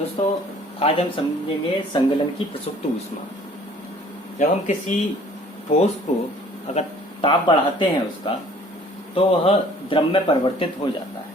दोस्तों, आज हम समझेंगे संगलन की प्रसुप्त ऊष्मा। जब हम किसी ठोस को अगर ताप बढ़ाते हैं उसका, तो वह द्रव में परिवर्तित हो जाता है।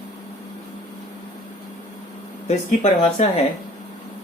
तो इसकी परिभाषा है,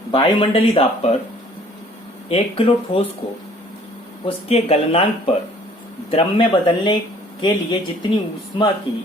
वायुमंडलीय दाब पर 1 किलो ठोस को उसके गलनांक पर द्रव में बदलने के लिए जितनी ऊष्मा की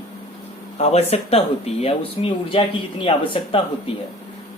आवश्यकता होती है या उसमें ऊर्जा की जितनी आवश्यकता होती है,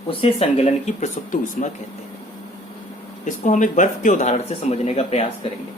उसे संगलन की प्रसुप्त ऊष्मा कहते हैं। इसको हम एक बर्फ के उदाहरण से समझने का प्रयास करेंगे।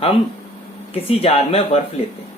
हम किसी जार में बर्फ लेते हैं,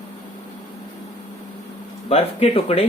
बर्फ के टुकड़े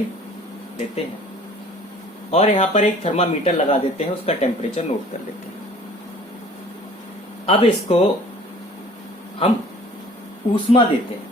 लेते हैं और यहां पर एक थर्मामीटर लगा देते हैं, उसका टेम्परेचर नोट कर लेते हैं। अब इसको हम ऊष्मा देते हैं,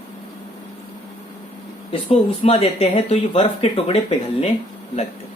इसको ऊष्मा देते हैं तो ये बर्फ के टुकड़े पिघलने लगते हैं।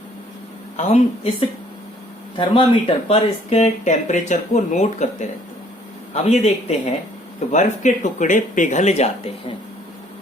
हम इस थर्मामीटर पर इसके टेम्परेचर को नोट करते रहते हैं। हम ये देखते हैं कि बर्फ के टुकड़े पिघल जाते हैं,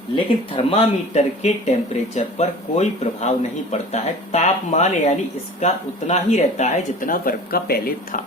लेकिन थर्मामीटर के टेम्परेचर पर कोई प्रभाव नहीं पड़ता है। तापमान यानी इसका उतना ही रहता है जितना बर्फ का पहले था,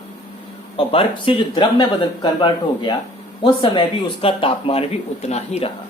और बर्फ से जो द्रव में बदल कन्वर्ट हो गया, उस समय भी उसका तापमान भी उतना ही रहा।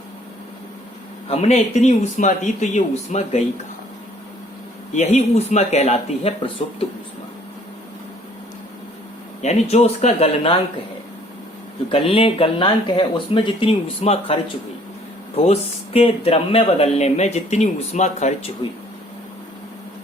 हमने इतनी ऊष्मा दी तो ये ऊष्मा गई कहां? यही ऊष्मा कहलाती है प्रसुप्त ऊष्मा। यानी जो उसका गलनांक है, जो गलनांक है, उसमें जितनी ऊष्मा खर्च हुई, ठोस के द्रव में बदलने में जितनी ऊष्मा खर्च हुई,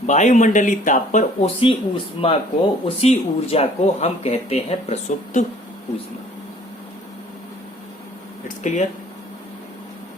वायुमंडलीय ताप पर उसी ऊष्मा को, उसी ऊर्जा को हम कहते हैं प्रसुप्त ऊष्मा। It's clear?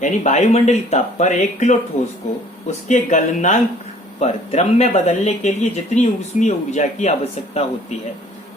यानी वायुमंडलीय ताप पर 1 किलो ठोस को उसके गलनांक पर द्रव में बदलने के लिए जितनी ऊष्मीय ऊर्जा की आवश्यकता होती है,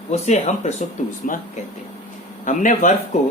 उसे हम प्रसुप्त ऊष्मा कहते हैं। हमने बर्फ को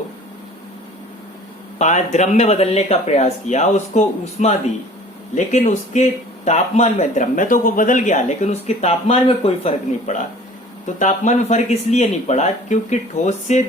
द्रव में बदलने का प्रयास किया, उसको ऊष्मा दी, लेकिन उसके तापमान में, द्रव में तो वो बदल गया लेकिन उसके तापमान में कोई फर्क नहीं पड़ा। तो तापमान में फर्क इसलिए नहीं पड़ा क्योंकि ठोस से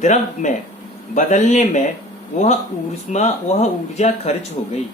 द्रव में बदलने में वह ऊर्जा खर्च हो गई,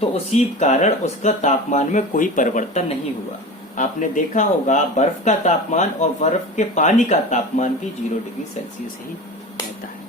तो उसी कारण उसका तापमान में कोई परिवर्तन नहीं हुआ। आपने देखा होगा बर्फ का तापमान और बर्फ के पानी का तापमान भी 0 डिग्री सेल्सियस ही रहता है।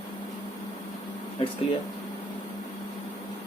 It's clear?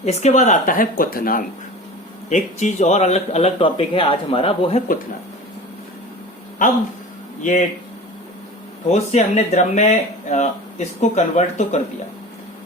इसके बाद आता है क्वथनांक। एक चीज और अलग अलग टॉपिक है आज हमारा, वो है क्वथनांक। अब ये ठोस से हमने द्रव में इसको कन्वर्ट तो कर दिया,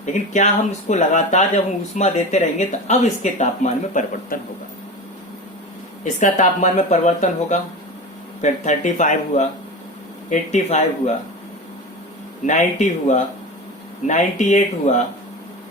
लेकिन क्या हम इसको लगातार जब हम ऊष्मा देते रहेंगे तो अब इसके तापमान में परिवर्तन होगा। इसका तापमान में परिवर्तन होगा, फिर 35 हुआ, 85 हुआ, 90 हुआ, 98 हुआ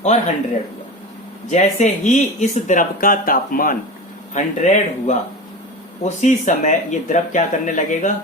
और 100 हुआ। जैसे ही इस द्रव का तापमान 100 हुआ, उसी समय ये द्रव क्या करने लगेगा?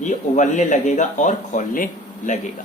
ये उबलने लगेगा और खौलने लगेगा,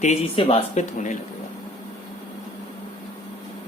तेजी से वाष्पित होने लगेगा।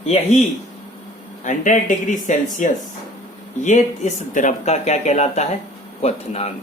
यही 100 डिग्री सेल्सियस, ये इस द्रव का क्या कहलाता है? क्वथनांक।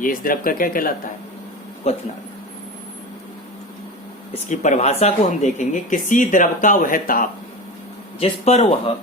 ये इस द्रव का क्या कहलाता है? क्वथनांक। इसकी परिभाषा को हम देखेंगे। किसी द्रव का वह ताप जिस पर वह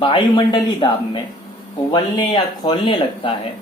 वायुमंडलीय दाब में उबलने या खौलने लगता है,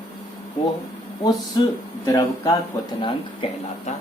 वो उस द्रव का क्वथनांक कहलाता है।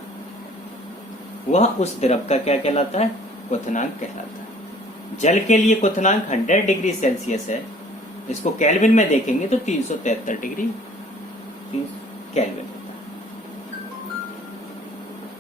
वह उस द्रव का क्या कहलाता है? क्वथनांक कहलाता है। जल के लिए क्वथनांक 100 डिग्री सेल्सियस है। इसको केल्विन में देखेंगे तो 373 डिग्री केल्विन होता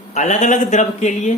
है। अलग अलग द्रव के लिए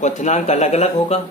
क्वथनांक अलग अलग होगा।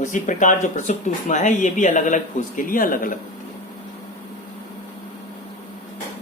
उसी प्रकार जो प्रसुप्त ऊष्मा है, ये भी अलग अलग ठोस के लिए अलग अलग होती है।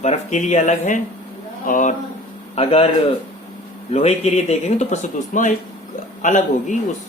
बर्फ के लिए अलग है, और अगर लोहे के लिए देखेंगे तो प्रसुप्त ऊष्मा एक अलग होगी उस।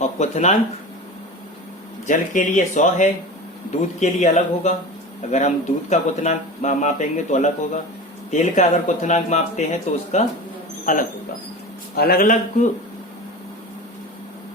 और क्वथनांक जल के लिए 100 है, दूध के लिए अलग होगा। अगर हम दूध का क्वथनांक मापेंगे तो अलग होगा। तेल का अगर क्वथनांक मापते हैं तो उसका अलग होगा। अलग अलग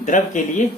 द्रव के लिए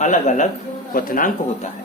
अलग अलग क्वथनांक होता है।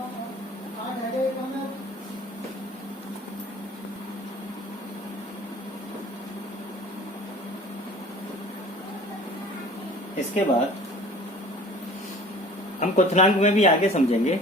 इसके बाद हम क्वथनांक में भी आगे समझेंगे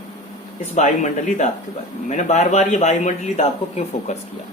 इस वायुमंडलीय दाब के बारे में। मैंने बार बार ये वायुमंडलीय दाब को क्यों फोकस किया,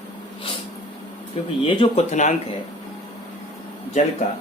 क्योंकि ये जो क्वथनांक है जल का,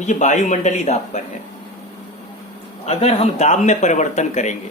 ये वायुमंडलीय दाब पर है। अगर हम दाब में परिवर्तन करेंगे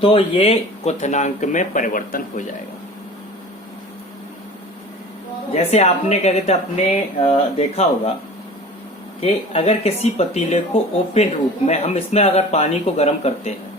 तो ये क्वथनांक में परिवर्तन हो जाएगा। जैसे आपने क्या कहते अपने देखा होगा कि अगर किसी पतीले को ओपन रूप में हम इसमें अगर पानी को गर्म करते हैं,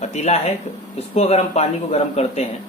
पतीला है तो इसको अगर हम पानी को गर्म करते हैं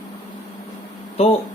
तो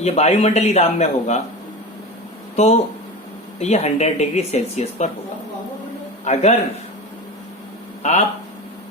ये वायुमंडलीय दाब में होगा, तो ये 100 डिग्री सेल्सियस पर होगा। अगर आप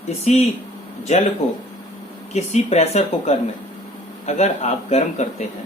इसी जल को किसी प्रेशर कुकर में अगर आप गर्म करते हैं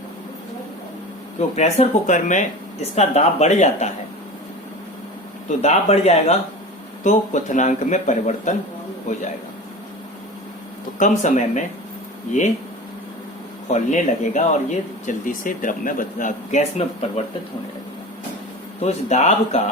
तो प्रेशर कुकर में इसका दाब बढ़ जाता है, तो दाब बढ़ जाएगा तो क्वथनांक में परिवर्तन हो जाएगा, तो कम समय में ये खौलने लगेगा और ये जल्दी से द्रव में गैस में परिवर्तित होने लगेगा। तो इस दाब का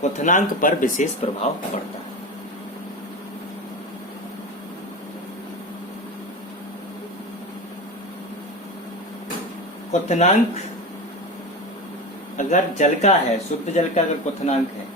क्वथनांक पर विशेष प्रभाव पड़ता है। क्वथनांक अगर जल का है, शुद्ध जल का अगर क्वथनांक है,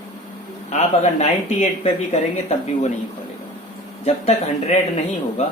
आप अगर 98 पे भी करेंगे तब भी वो नहीं खोलेगा। जब तक 100 नहीं होगा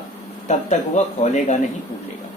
तब तक वह खोलेगा नहीं, उबलेगा।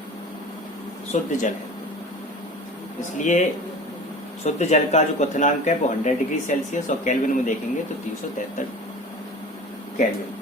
शुद्ध जल है, इसलिए शुद्ध जल का जो क्वथनांक है वो 100 डिग्री सेल्सियस और केल्विन में देखेंगे तो 373 केल्विन।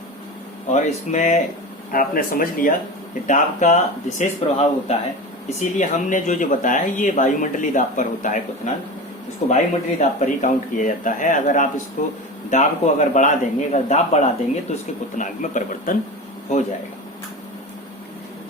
और इसमें आपने समझ लिया कि दाब का विशेष प्रभाव होता है, इसीलिए हमने जो बताया है ये वायुमंडलीय दाब पर होता है क्वथनांक, इसको वायुमंडलीय दाब पर ही काउंट किया जाता है। अगर आप इसको दाब को अगर बढ़ा देंगे, अगर दाब बढ़ा देंगे तो इसके क्वथनांक में परिवर्तन हो जाएगा।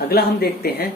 अगला हम देखते हैं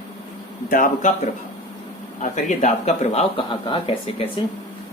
दाब का प्रभाव। आखिर ये दाब का प्रभाव कहाँ कहाँ कैसे कैसे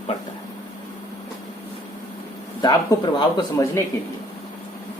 पड़ता है। दाब को प्रभाव को समझने के लिए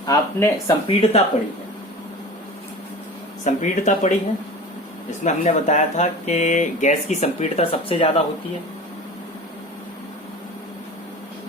आपने संपीड़िता पढ़ी है, संपीड़िता पढ़ी है। इसमें हमने बताया था कि गैस की संपीड़िता सबसे ज्यादा होती है,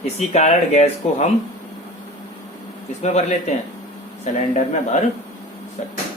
इसी कारण गैस को हम इसमें भर लेते हैं, सिलेंडर में भर सकते हैं।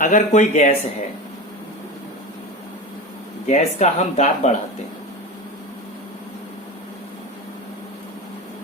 अगर कोई गैस है, गैस का हम दाब बढ़ाते हैं,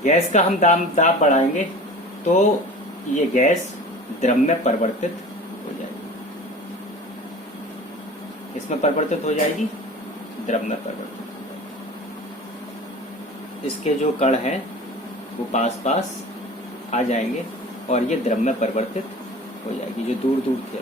गैस का हम दाब बढ़ाएंगे तो ये गैस द्रव में परिवर्तित हो जाएगी, इसमें परिवर्तित हो जाएगी, द्रव में परिवर्तित हो जाएगी। इसके जो कण हैं वो पास पास आ जाएंगे और ये द्रव में परिवर्तित हो जाएगी, जो दूर दूर थे।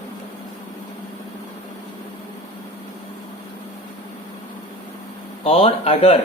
और अगर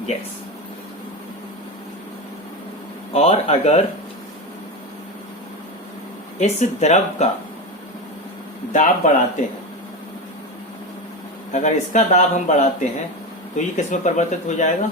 गैस, और अगर इस द्रव का दाब बढ़ाते हैं, अगर इसका दाब हम बढ़ाते हैं तो ये किस में परिवर्तित हो जाएगा,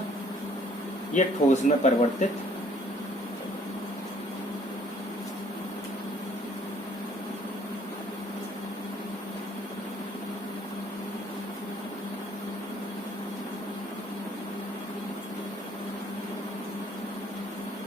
ये ठोस में परिवर्तित।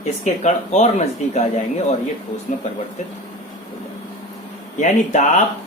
इसके कण और नजदीक आ जाएंगे और ये ठोस में परिवर्तित हो जाएंगे। यानी दाब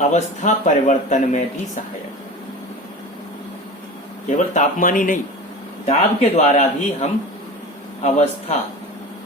अवस्था परिवर्तन में भी सहायक है, केवल तापमान ही नहीं, दाब के द्वारा भी हम अवस्था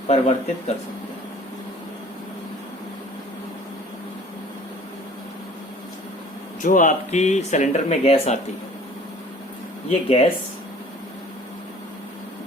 परिवर्तित कर सकते हैं। जो आपकी सिलेंडर में गैस आती है, ये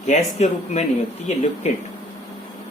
गैस के रूप में नहीं होती, ये लिक्विड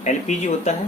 एलपीजी होता है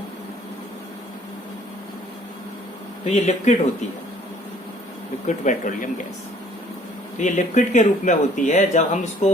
तो ये लिक्विड होती है, लिक्विड पेट्रोलियम गैस। तो ये लिक्विड के रूप में होती है। जब हम इसको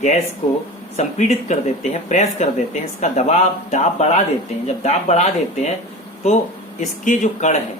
गैस को संपीड़ित कर देते हैं, प्रेस कर देते हैं, इसका दाब बढ़ा देते हैं, जब दाब बढ़ा देते हैं तो इसके जो कण हैं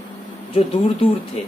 जो दूर दूर थे,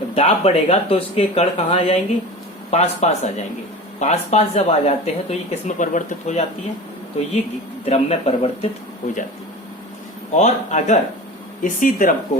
जब दाब बढ़ेगा तो इसके कण कहाँ आ जाएंगे, पास पास आ जाएंगे। पास पास जब आ जाते हैं तो ये किस में परिवर्तित हो जाती है, तो ये द्रव में परिवर्तित हो जाती है। और अगर इसी द्रव को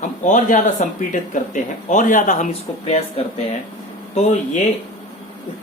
हम और ज्यादा संपीड़ित करते हैं, और ज्यादा हम इसको प्रेस करते हैं, तो ये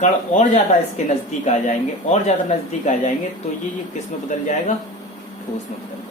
कण और ज्यादा इसके नजदीक आ जाएंगे, और ज्यादा नजदीक आ जाएंगे, तो ये किस में बदल जाएगा, ठोस में बदल जाएगा।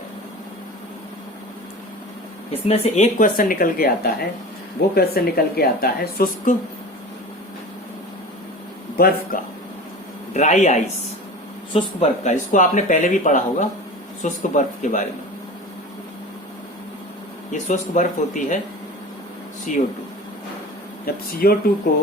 इसमें से एक क्वेश्चन निकल के आता है, वो क्वेश्चन निकल के आता है शुष्क बर्फ का, ड्राई आइस, शुष्क बर्फ का। इसको आपने पहले भी पढ़ा होगा शुष्क बर्फ के बारे में। ये शुष्क बर्फ होती है CO2। जब CO2 को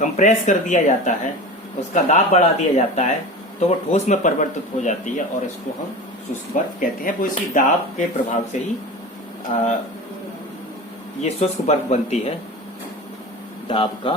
कंप्रेस कर दिया जाता है, उसका दाब बढ़ा दिया जाता है, तो वो ठोस में परिवर्तित हो जाती है और इसको हम शुष्क बर्फ कहते हैं। वो इसी दाब के प्रभाव से ही ये शुष्क बर्फ बनती है, दाब का।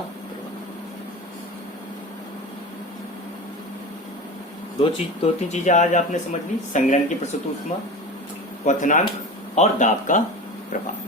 दो तीन चीजें आज आपने समझ ली, संग्रहण की प्रस्तुत ऊष्मा, क्वथनांक और दाब का प्रभाव।